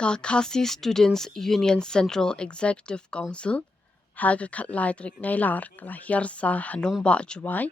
Kakasi Students Union Central Executive Council haga khatlai trik nailar kalahir sa hanong ba juai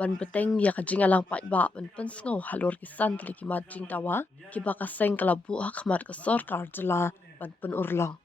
ban beteng ya kajing alang pat ba ban pensngo halor kisan tli kimat jing tawa ki ba kaseng kala bu hakmat ka sarkar jela ban pen urlong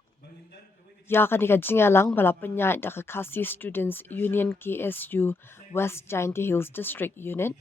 ya kani kajing alang bala penyai da Kakasi Students Union KSU West Giant Hills District Unit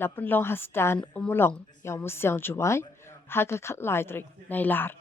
la penlong hastan umulong ya musyang juai haga khatlai trik nailar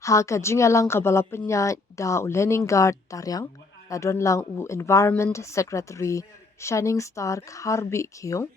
Haka jingalang kabala penya da Lenin Guard taryang ladon lang u Environment Secretary Shining Star Harbi Kyo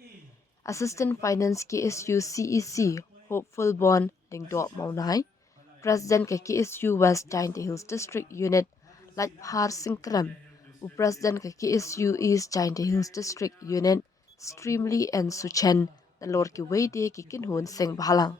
Assistant Finance KSU CEC Hopeful Bond Dingdo Maunai President ke KSU West Giant Hills District Unit Latphar Singkram u President ke KSU East Giant Hills District Unit Streamly and Suchen nalor ki wede ki kinhun seng bahalang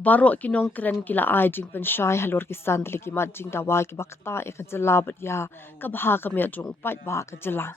Barok kinong keren kila ai jing pensyai halor kisan tali kimat jing dawai ki bakta ya kajela bat ya kabha kamya jong upat ba kajela.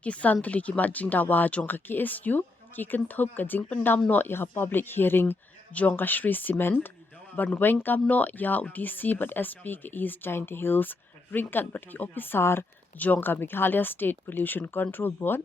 Kisan tali kimat jing dawa jong ka KSU ki kentup ka jing pendam no ya public hearing jong ka Shri Cement ban weng kam no ya UDC bat SP ke East Giant Hills ringkat bat ki officer jong ka Meghalaya State Pollution Control Board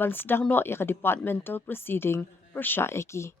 ban sedang no ya ka departmental proceeding persya eki.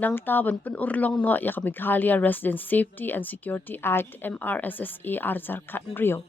Nang taban pen urlong no ya ka Meghalaya Resident Safety and Security Act MRSSA arjar katan rio.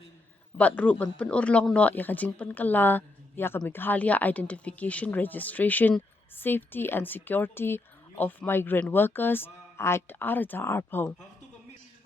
Bat ru ban pen urlong no ya ka jing pen kala ya ka Meghalaya Identification Registration Safety and Security of Migrant Workers Act arjar arpo.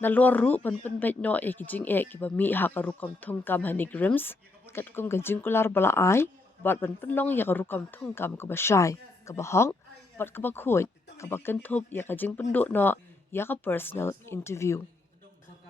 Nalor ru ban pen bet no ya ki jing ki ba mi ha ka rukam thungkam hanigrims kat kum ka jing kular bala ai bat ban pen long ya ka rukam thungkam ka ba shai ka ba hong bat ka ba khuj kabakan thup ya ka jing penduk no ya ka personal interview.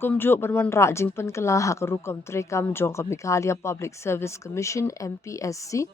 Kumju banwan ra jing pen kala ha ka rukom trekam jong ka Meghalaya Public Service Commission MPSC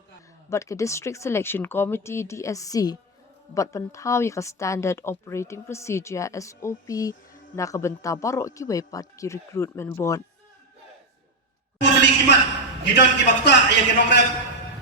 but ka District Selection Committee DSC but panthaw ya ka Standard Operating Procedure SOP na ka benta barok ki wepat ki Recruitment Board. Kimat gidon ki bakta ya ki nomrep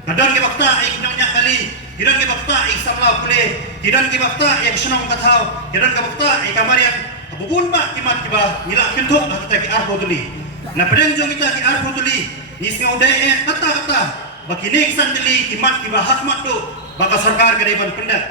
kadon ki bakta ay kinong nya kali gidon ki bakta ay samlaw pule gidon ki bakta ay sunong kathaw gidon ki bakta ay kamarian bubun ba kimat kiba nila kintuk kita ki arbo tuli na pedeng jong kita ki arbo tuli nisngaw de kata bakini kisan tuli kimat kiba hakmat do baka sarkar kare ban pendak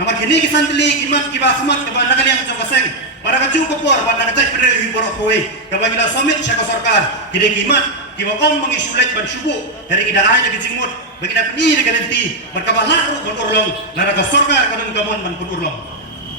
nama kini kisan tuli kimat kiba hakmat kiba nakaliang jong kaseng para kaju kopor ban nakajai pede hiborok kowe kaba gila somit syaka sarkar kide kimat kiba om mangisulet ban subu dari kita ay na kijingmut bagi na penir kanenti berkaba laru ban urlong lara ka sarkar kadon kamon ban urlong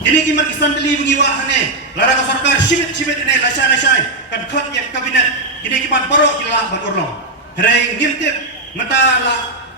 kini kimat kisan tuli mengiwa hane lara ka sarkar shibit ne lasai kan khot yang kabinet kini kimat barok kila ban urlong hereng ngimtip mata la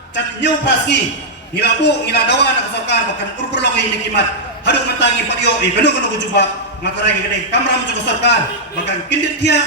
cat nyu praski ngilabu ngiladawa na ka sarkar bakan urlong ini kimat hadung matangi padio kanu kujuba ngatarai gede kamram ka sarkar bakan kindit dia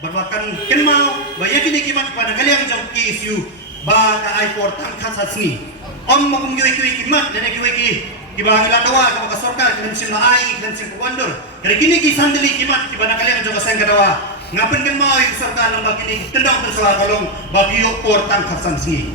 berwakan kenmau bayaki ni kimat pada kalian jong KSU ba ka ai por tang khasa sni om mong yoi kimat nene ki kibang ila dawa ka sarkar kin sin ai kin sin wonder kali kini ki sandali kimat kibana kalian jong kasang dawa ngapen kenmau ki sarkar nang bakini tendang tersalah kolong bagio por tang khasa sni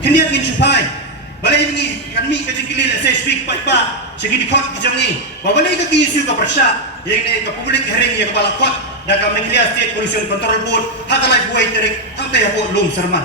kini kin supai balai ini kan mi ka jingkili se speak pa segi di khot jangi balai ka KSU ka persya yang ne ka public hearing yang bala khot daga Meghalaya State Pollution Control Board hakalai buai terik hangte ya po lum serman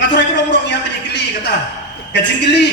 ngaturai kurang-kurang yang tadi gili kata kajinggili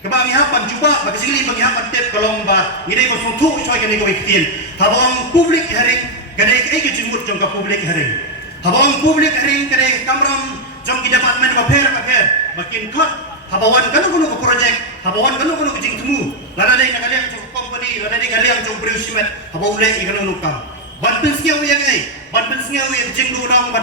kebangi hapan juba bagi gili bagi hapan tep kolong ba ini ko suntu soy kan ko ikitin habang public hearing kadai ai ke jingmut jong ka public hearing habang public hearing kadai kamram jong ki department of affair bakin khot habawan kanu ko project habawan kanu ko jing temu lana dai nakaliang jong company lana dai kaliang jong production habaule ikanu nukam ban pensiau yang ai ban pensiau yang jing du nong ban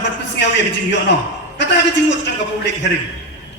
pensiau yang jing yo nong kata ke jingmut jong ka public hearing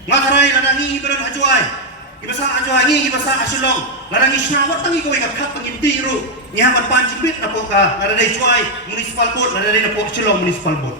ngatarai ladangi beran hajuai ibasa hajuai ngi ibasa asulong ladangi snawat tangi ko ikap khat penginti ru ni haman panjing bit na poka ladai juai municipal board ladai na pok chilong municipal board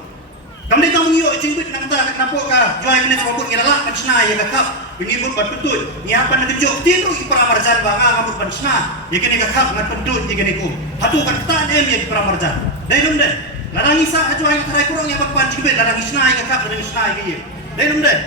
kamne kam yo jingbit nang ta na poka juai municipal board ngila kan sna ya kakap pengibut ban pentut ni hapan na jok tiru iparamarjan banga ngabut ban sna ya kini kakap ngat pentut ya kini ko hatu kan ta em ya iparamarjan dai num den ladangi sa hajuai ngatarai kurang ya ban panjing bit ladangi sna ya kakap ladangi sna ya kini dai num den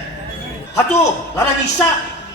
hatu ladangi sa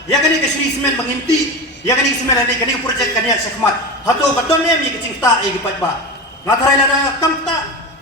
ya kini ke Shri Cement menginti ya kani semela ni kani projek kani sekmat hatu kadon ni mi kecing ta i gipat ba ngatarai lada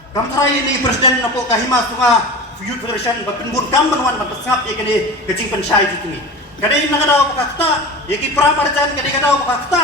kamtarai ni presiden napo kahima sunga youth federation bapinbun kambanwan mapasap ya kani kecing pensyai itu ni kani nagadaw pakakta ya ki pramarjan kani kadaw pakakta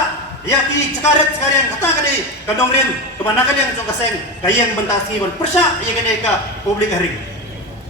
ya ki cekaret sekalian kata kani kadong rin kemanakan yang jong kaseng kayang bentasi ban persya ya kani ka publik hari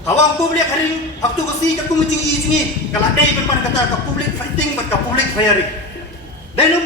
Kawang publik hari waktu kasi ka kumujing isingi kaladai berpan kata ka public fighting ka public firing. Dan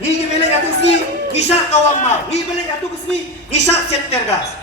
ngi bele atu si ngisa kawang ma ngi bele atu kasi ngisa set tergas.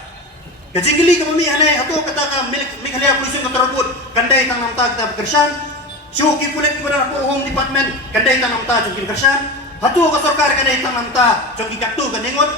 Kajingili ka mami ane atu kata ka mikhalia polisi ka terbut kandai tang namta kita bekersan. Syuki pulik kepada home department kandai tang namta jongkin kersan. Hatu ka sarkar kandai tang namta jongki kaktu kanengot.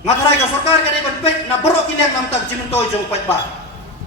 Ngatarai ka sarkar kandai banpek na borok kini namta jimuntoy jong patba.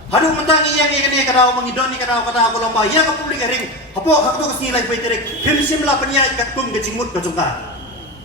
Hadu mentangi yang ini kadau mengidoni kadau ko lomba ya ka publik ring hapo hakdo kasi lai baiterik himsim la panyai kat kum ke jingmut ka jongka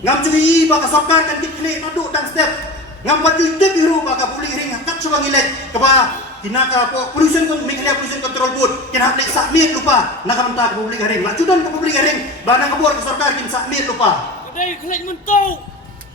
ngam cui ba ka sarkar kan dikle nadu dan step ngam patu te biru ba ka publik ring hakat suang ilai ka ba tinaka po pollution kon miklia pollution control board kin hak lek sakmit lupa na ka menta publik ring la judan ka publik ring ba na ka bor ka sarkar kin sakmit lupa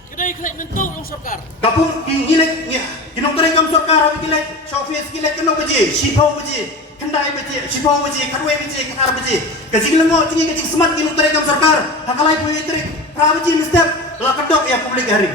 Kedai khlek mentok dong sarkar. Kapung ngilek kinong taray kam sarkar hawi kilek shofis kilek kano baji shipaw baji kendai baji shipaw baji kadwe baji kanar baji kajing lengo tingi kajing semat kinong taray kam sarkar hakalai puye trik pra baji mistep la kedok ya publik hari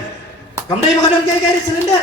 kamdai makadon kaya selendek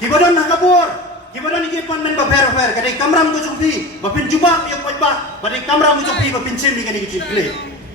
kibadon nakabur kibadon ikipan men bafer kadai kamram bujung pi bapin jubab yang pajba badai kamram bujung pi bapin cemi kani kicil kle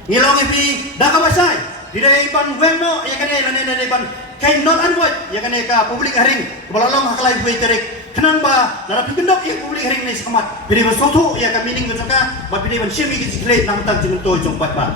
ngilong ipi dakabasai Didai ban wengno ya kane lane ban kain not anwat ya kane ka publik haring balalong hakalai buai terik kenang ba nara pikendok ya publik haring ni sekamat bini basotu ya ka mining gojoka ba bini ban syemi ki sikle nam tang jinun toy jong pat ba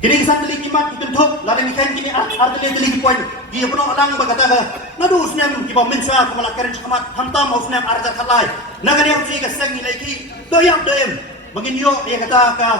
kini kisan dili kimat kitendok lare ni kain kini artele dili poin gi puno alang ba kata ga nadu usnem ki ba mensa kepala karen sekamat hantam usnem arja khalai nagani ang ji ka sengi leki doyam doyam bagin yo ya kata ka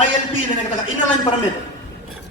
ILP ni kata inalan permit.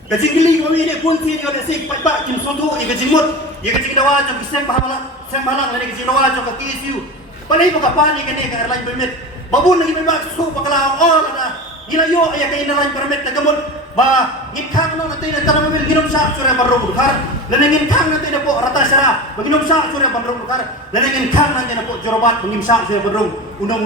Kajingili kami ini pun sini ada sih pak kim sondu ia kajingmut ia kajing dawa jom kiseng bahalang lagi kajing dawa jom ke TSU. Palai buka pani kene ke airline permit. Babun lagi memang susu bakalau all ada. Gila yo ia ke inalan permit tagamut ba ngikang no nanti na tanam mil ginom sa sura barro bukhar lenengin kang nanti na po rata sara baginom sa sura barro bukhar lenengin kang nanti na po jorobat bangim sa sura barro unong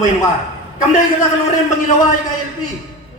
wainwa. Kamdai kita kalau rem bangilawa ke ILP.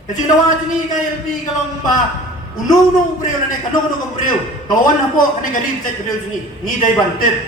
Kecing dawa jingi kaya LP kalau ba uno breu na ne kanong no breu kawan hapo kane galib set breu jingi ni dai bantep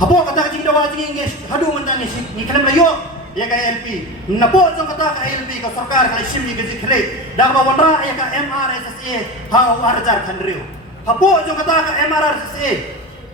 hapo kata kecing dawa jingi nges hadu mentang ni kalam layo ya kaya LP napo jong kata ka LP ka sarkar ka sim ni gezi khle da ba wanda ya ka MRSSA ha warjar khandreu hapo jong kata ka MRSSA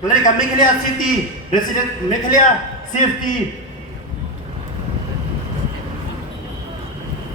lele ka Meghalaya City Resident Meghalaya Safety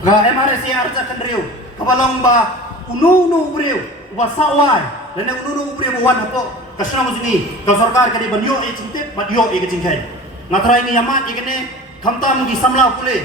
Ga MRSC arja kendriu kabalong ba unu breu ba sawai lene unu breu wan hapo kasna mujini ka sarkar kadi banyo e cintip badyo e kecingkai ngatrai ni yamat ikene khamtam gi samla pule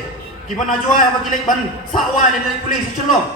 ki bana joa ba gilek ban sawai lene pule sicelo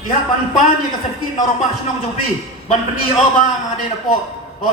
iha pan pan ye ka safety norong ba snong jompi ban beni oba ngade na po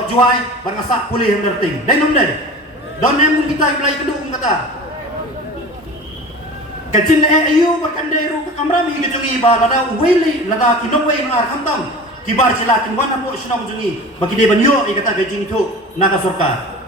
joai ban ngasak pule henderting dai nom dai don nem kita play kedung kata Kecil ayu berkandai ru kamram hingga jungi ba lada weli lada kinong wei ngar khamtam kibar silakin wana po snong jungi bagi de banyo ikata gajing itu naga sarkar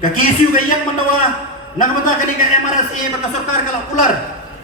ka kisiu gayang mandawa naga mata kali ka MRSA baka sarkar kala ular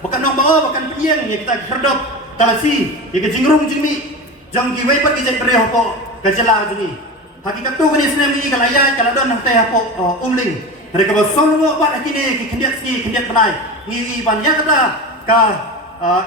bakan nong bawa bakan pieng ya kita herdok talasi ya gajingrung jingmi jang ki wei pergi jai bre hopo kajala jungi hakikat tu kani senami kala ya kala don nang teh hopo umling mereka bersolo buat kini kendiat penai ni banyak kata ka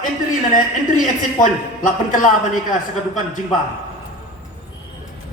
entry exit point lapan kala bani ka sekadukan jingbang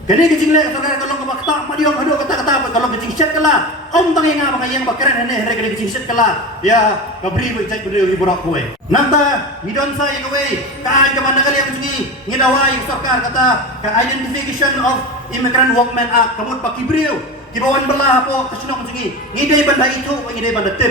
kini kecing le saudara kalau ke bakta madiong hadu kata kalau kecing set kala om tangi nga mga yang bakeren hene mereka kecing set kala ya kabri bicai beliau iburak kowe nanta midon sa ikawe kaan ka mandagali ang jungi ngidawai sarkar kata ka Identification of Immigrant Workmen Act kamut pakibriu Kibawan belah po kasunong jungi ngidai banda itu ngidai banda tip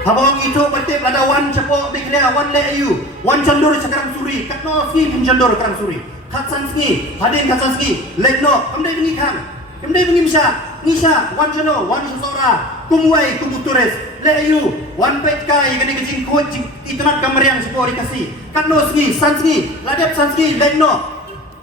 habang itu bertip ada wan capo biknya wan le ayu wan candor sekarang suri katno si pinjandor sekarang suri katsan ski hadin katsan ski lekno kamdai bengi kan kamdai bengi misa ngisa wan jano wan sosora kumwai kumutures le ayu wan pet kai kani kajing ko itanat kamariang sepori kasih kan no sngi san sngi ladep san sngi le no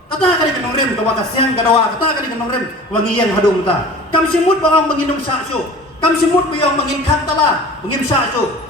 kata kali kenong rem kawa kasiang kadawa kata kali kenong rem wangi yang hadung ta kam simut bawang menginum saksu kam simut bayang mengin kantala mengim saksu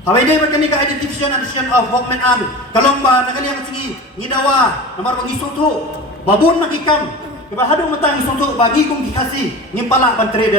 Hawai day berkani ka identification of workman an kalong ba nakali ang singi ngidawa namar wangi soto babon makikam Keba hadung matang isonto bagi kong dikasih ngimpala bantray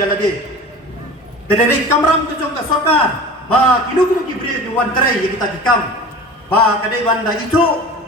dalade. Dedek kamram kejong ka sokar ba kinukuno gibre di wantray yang kita kikam. Ba kadai wanda itu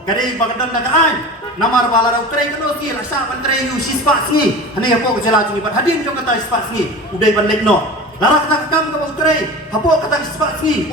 kadai bagadan nagaan namar bala utray kano si rasa bantray yu sispa singi. Hani hapo kejala singi bat hadim jong kata sispa singi udai ban lekno. Lara kata kam ka utray hapo kata sispa singi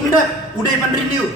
udai ban renew.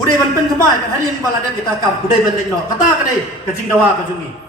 Udai ban penjemai bat hadim bala kita kam udai ban lekno. Kata kadai kajing dawa kajungi.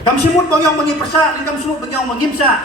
Kam simut bangyong mangi persa dan kam simut bangyong mangimsa.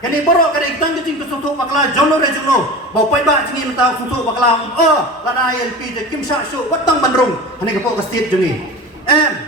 Kani borok kani kitang kiting kusutuk bakla jono re jono. Bau pai ba jingi mata kusutuk bakla lana ILP de kimsa su watang bandrung. Hani kapok kastit jungi.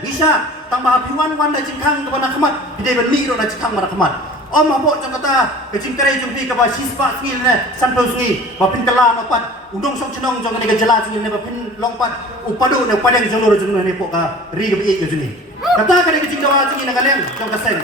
Bisa tambah piwan wan da jingkang ke mana kemat. Bidai ban mi ro da jingkang mana kemat. Om habok jang kata kecing kere jung pi ka ba sispa ngil ne santo sungi. Ba pin kala no pat udong song cenong jong ne jela jing ne ba pin longpat upadu ne padang jono ro jong ne pok ka ri ga bi ke jungi. Kata kali kecing dawa jingi nagaleng jong kaseng.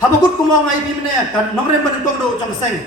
Habukut kumong ai bi mene kan nongren ban tong do jong kaseng.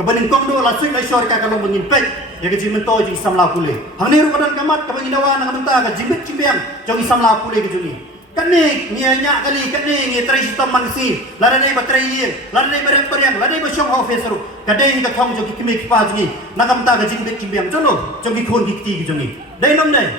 Kebanin kong do la sui lai shor ka kalong bangin pek. Ya kecing mento jing isam la pule. Hang ni ru kadan kamat ka bangin dawa nang menta ka jimbit cimbiang jong isam la pule ke jungi. Kani nianya kali kani ni trai sitom mangsi lada nei batrai ye lada nei bareng bareng lada nei basyong ho fesaru kadai ka thong jogi kimi kipa jingi nagam ta ga jingbek cimbiang jono jogi khon dikti ki jongi dai nom dai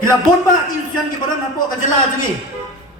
Kila bomba ilusian ki barang hapo ka jela jingi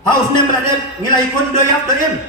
haus nem lada ngilai kon do yap do em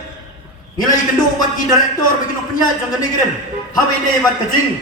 ngilai kendu bat ki direktor bagi no penjaj jong gani grem hawe dei bat ka jing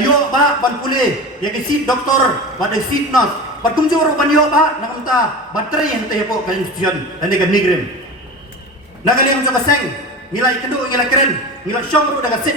yo ba ban pule ya ki sit doktor bat sit nos Bat kumjuro banyo ba nakamta battery yang tayo po kay institusyon andi ka nigrem. Nagali ang kaseng nilai kedu nilai keren nilai syokro daga sit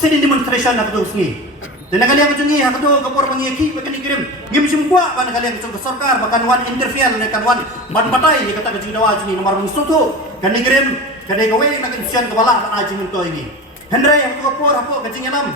demonstration na kadus ni. Dan nagali ang jungi hakado kapor mangyaki pa nigrem. Ngim simpa ba nagali ang sarkar bakan wan interfere na kanwan ban patay ni kata kajing dawa ni nomor mong soto kan nigrem kadai gawe na institusyon kabala na ajing to ini. Hendray ang kapor hapo kajing alam.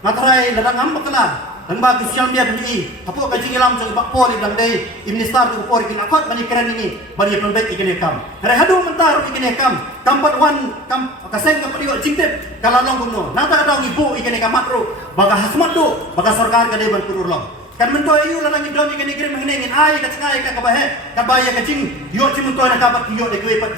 Matray ladang am bakla Ang bagi siyang dia beli, hapo kajing ilam sa bakpor ibang day, imnistar ko por kinakot bani keren ini, bani pembek ikinekam. Hari hadu mentar ikinekam, kampat wan kam kaseng kapaliwa jingtep kalalong kuno. Nata kadang ibu ikinekam matro, baga hasmat do, baga sarkar kadai ban turulong. Kan mento ayu lanang idon ikinekrim mengenengin ai kacengai kabahe, kabaya kajing yo cimunto na kabat yo de kwe pat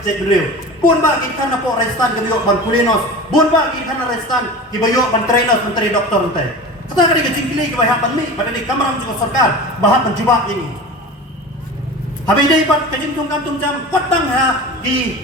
cek beliau. Pun ba kita na po restan kabiyo ban kulinos, pun ba kita na restan kibayo ban trainos menteri doktor ente. Kata kali kecing pilih kebahapan mi pada di kamar juga sarkar bahat penjubak ini. Habis day pat kecing tungkam jam petang ha di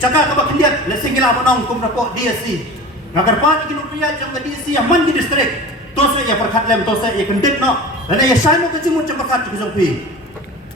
cakap kabak kendiat lesing gila menong kum rapok DSC. Ngagar pat ikin rupiah jam ke DSC yang man di distrik. Tose ya perkat lem tose ya kendit no. Dan ya saino kecing mu cepakat juga pi.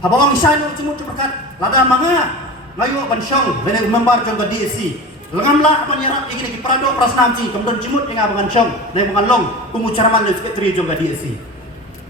Habang saino kecing mu cepakat lada manga ngayo bansyong bene membar jam ke DSC. Lengamlah apa nyerap ingin ki parado prasnamci kemudian jimut dengan abangan syong dari abangan long pengucaraman dari sekretari jongga DSC.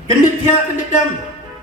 Kendit dia kendit dam.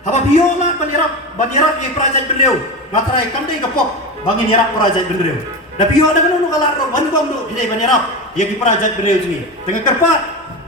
Haba biola penyerap yang perajat beliau. Matrai kandai kepok bangin nyerap perajat beliau. Da bio ada kan kala ro bandong do ini penyerap yang ki perajat beliau sini. Tengah kerpat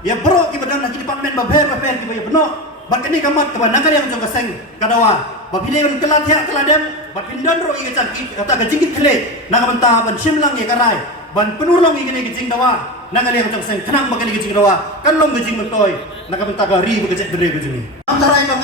ya bro ki badan lagi departemen baber ki bayo beno. Bakani kamat kebanyakan yang jongga seng kadawa. Babilai kelat ya keladem, bapindan ro iga cakit kata kajingit kele, naga bantah ban simlang ya karai, ban penurlong iga kajing dawa, naga liang cak seng kenang bakal kajing dawa, kan long kajing mentoy, naga bantah gari bekajak berdiri kajing. Antara iba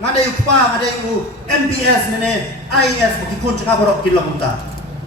ngada yupa ngada yu MPS nene IS bakikun cakap borok kilong bantah.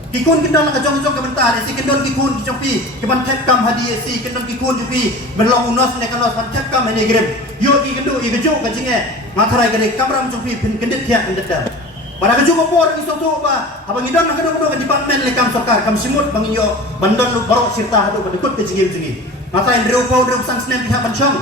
Kikun kendal nak jong ke bantah, si kendal kikun kicopi, keban tepkam hadiah si kendal kikun jupi berlong unos ne kanos ban tepkam ini grem. Yo ki kendu iga jong kajingnya. Matrai kene kamram cupi pin kendit ya kendetam. Pada keju kopor iso tu ba, abang idon nak kedu ke departemen le kam sarkar kam simut bangin yo bandon lu barok sirta hadu badikut ke jingi. Matrai ndreu sang senen pihak bansyong.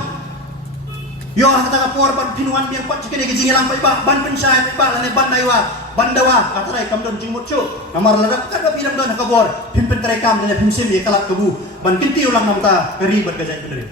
Yo kata kopor ban pinuan biang pat cikene ke jingi lang ba ban pensai ba lane ban daiwa bandawa matrai kam don jimut cu. Namar ladak kada bilang don kabor pimpin terekam dan pimsim ye kalak kebu ban kinti ulang namta ribet gajai bener.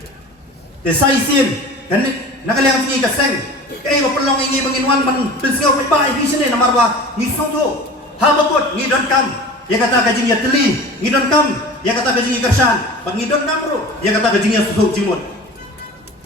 Desai sim dan nakaliang tingi kaseng kay perlong ingi banginwan man pensau pa i sini namarwa ni soto ha bakot ni don kam ya kata kajing ya teli ni don kam ia kata kajing ikarsan, pangidon namro, ia kata kajing susuk cimut.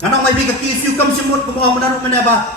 Anak mai bika kisiu kam simut kumawa menaruh meneba.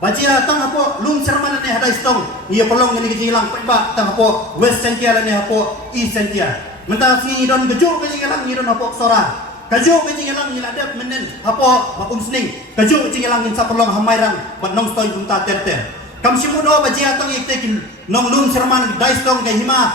Bajia tang hapo lung sermana ne hadai stong. Ia pelong ini kajing lang pemba tang hapo west sentia ne hapo east sentia. Mentah si idon gejuk kajing lang idon hapo sora. Kajuk kajing lang iladap menen hapo sning. Kajuk kajing lang insa pelong hamairang bat nong stoi bunta ter. Kam simut o bajia tang iktekin nong lung sermana dai stong ke hima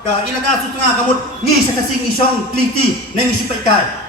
ka ilaga sutengah kamut ni sakasing isong kliti neng isipai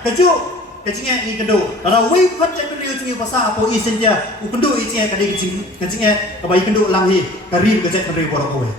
kajuk kecingnya ini kendo. Kalau wei pat jadi beliau cungi pasal apa isen dia, ukendo isen kadai kecingnya kebaik kendo langhi karim kecik beliau borok kowe.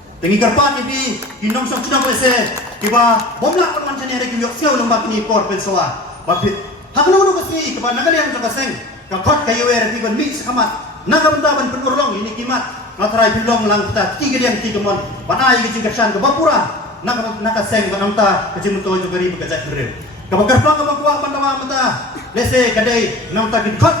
Tengi kerpat ini inong sok cunang wese, kiba bomlak perman cene hari kiyok siau lembak ini por pensoa. Tapi hakno no kasi kiba nagalian jaka seng, kakot kayu er kiban mix kamat. Naga benda ban penurlong ini kimat. Matrai bilong lang kita tiga mon. Panai kecing kersan ke bapura. Naga seng banamta kecing muntoi jogari bekecik beliau. Kapag karpang kapag kuha pandawa mata, lese kadai nang tagit kat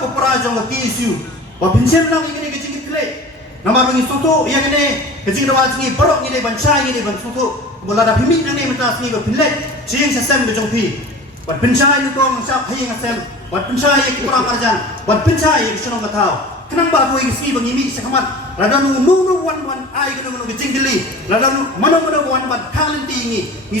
popora jong kisu, wapinsen lang ingini kecing kle, namar mengi sutu yang ini kecing dawa singi perok ini bancai ini ban sutu, bola dah pimit nang ini mata singi bapinlet, cieng sesem bejong pi, bat pincai itu kong sap hayeng asem, bat pincai yang kurang kerjaan, bat pincai yang senong katau, kenang baru yang singi bangimi sekamat. Lada nu wan ai kena kecing geli. Lada mana wan bat kalen tinggi. Ni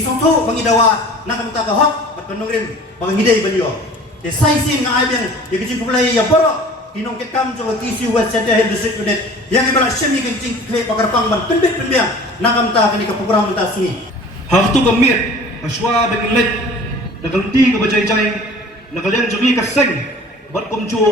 soto bangi dawa nak minta ke hok bat penungrin bangi dei banyo. De sai sin ngai beng ye kecing pulai ya borok. Kinong ketam jo tisu wat sada he district unit. Yang ibala semi kecing kle pakar pang ban pembet pembiang nak minta kini ke program minta sungi. Hak tu gemir aswa begilet. Nakal ti ke bajai-jai nakalian jumi kaseng bat komju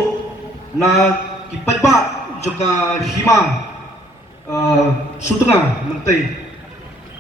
na kipat ba juga hima sutengah mentai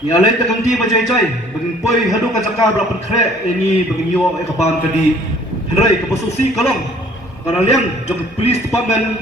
ni alai terganti bajai-jai begin poi hadu ka jaka belapan kre ini begin yo kapan kadi henrai ke posisi kalong karena liang juga police department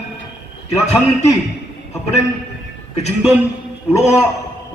kira kanti hapadeng kejundom ulo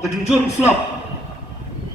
kejunjur sulap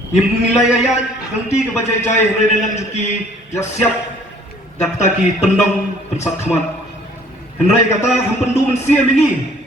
yang menilai ayat kanti ke bajai-jai henrai dalam juki dia siap daktaki tendong pensat khamat henrai kata hampendu mensiam ini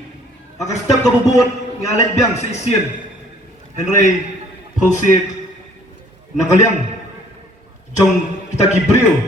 agar setiap kebubuhan yang alat biang seisian henrai posik nakaliang jong kita kibril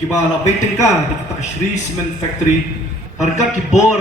kibala betingka kita Shri Cement Factory harga kibor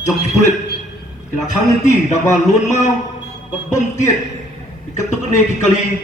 jong kipulit kila tanganti dapat lon mau bom tiet ikatuk ni kikali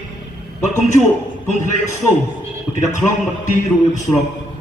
berkumju kumplay expo tidak kelong bertiru surab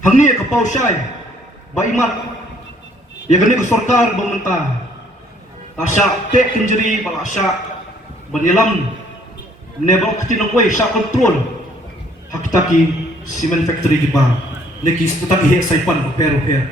hangni kapau syai baimat ya kini kesorkar pemerintah asyak tek injury bal asyak benilam nebok ketinong way syak kontrol hakitaki cement factory kita neki setaki he saipan repair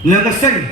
naga seng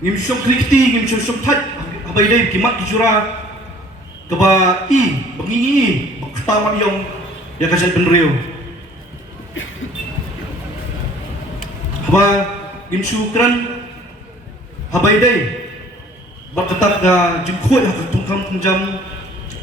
ngimsyong krikti ngimsyong tat abai dai kimat kijura keba i bengingi baktaman yong ya kasai penriu haba insyukran habai dai berketat ga jengkut hak tungkam tunjam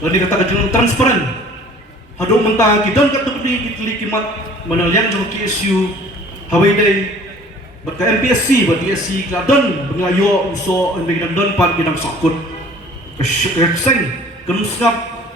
lalu kata ke transparan hadu mentah kidan katuk di kitli kimat menalian jong KSU habai dai berka MPSC DSC kladon bengayo uso embegidan don pan bidang sakut keseng kenusap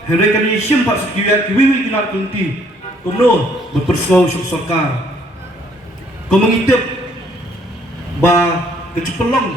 hendak kani simpak sekiat kiwi kinar kunti kumno berpersau sarkar ko mengitip ba kecepelong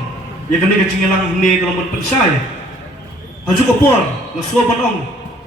ya kini kecingelang ni kalau berpensai haju kepor ngasua panong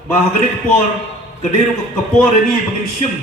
bah kini kepor kediru kepor ini begin sim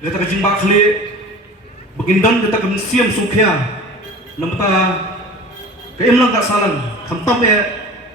kata kecing bakli begin dan kata kemsiam sukya nampak keimlang tak salang kamtam ya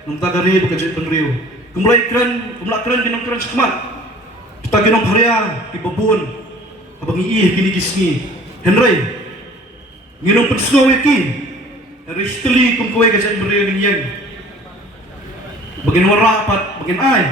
nampak dari bekerja penriu kumulai keren kinong keren sekemat kita kinong haria kibabun abangi ih kini kisni henry nginong pensno weki Ristli kung kuwe kasi beriring yang bagin warapat, bagin ay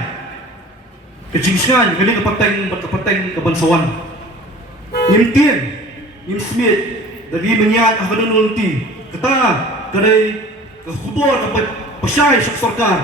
kajingsan, kani kapateng kabansawan ngimtien, ngimsmit dagi menyat akan nunti kata kadai kahubor kapat pasyay sa sarkar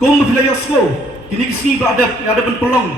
kung mafilayos ko kini kising ada pelong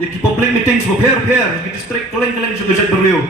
ya ki public meetings per ki district kaleng sa gajat beriw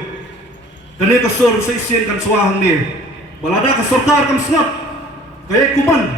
kani kasur sa isyan kan suwahang ni balada ka sarkar kam snap kaya kuman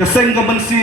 kaseng kaman si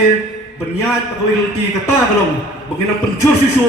benyat atau ilti kata kalong baginang penjur susu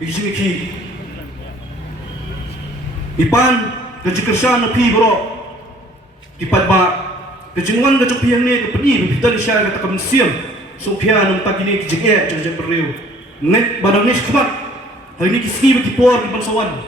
iki ipan kejikersan pi bro ipat ba kejingwan ke piang ni ke peni bitan sya kata kamsiam so pia nam pagini kijike jeng berriu nek badang ni khmat hari ni kisni bagi por di bangsawan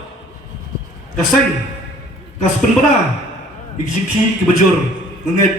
kaseng kas penbara ikjiki ke bajur nget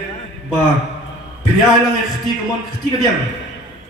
ba penyai lang khti kumon khti ka diang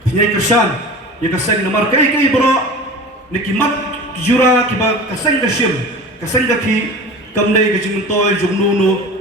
penyai kersan ya kaseng nomor kai bro nikimat jura kiba kaseng kasim kaseng ki kamne ke jingtoy jumnu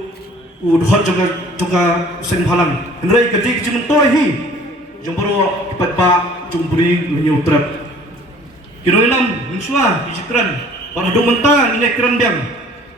udhot juga seng halang hendrai kedik jumtoy hi jombro kipat ba jumbri menyutrap kilo 6 mensua dijitran pada do mentang ini keren diam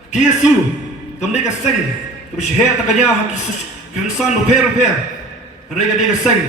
KSU kamne kaseng bersih takanya hakis krensan rupiah hendrai kedik kaseng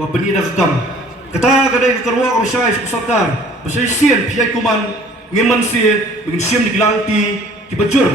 wa penida zakam kata kadai kerwa ko syai sarkar besai sien piai kuman ngeman sie begin siem digelanti kibajur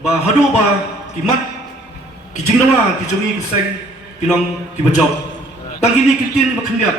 ba hadu ba kimat kijingnawa kijongi keseng kilong kibajok tangini kitin bakhendiak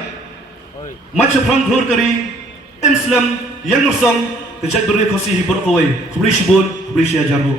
macha prang glor kari enslam yang nosong kejat beri kosi hibur kawai kubri shibun kubri syajaru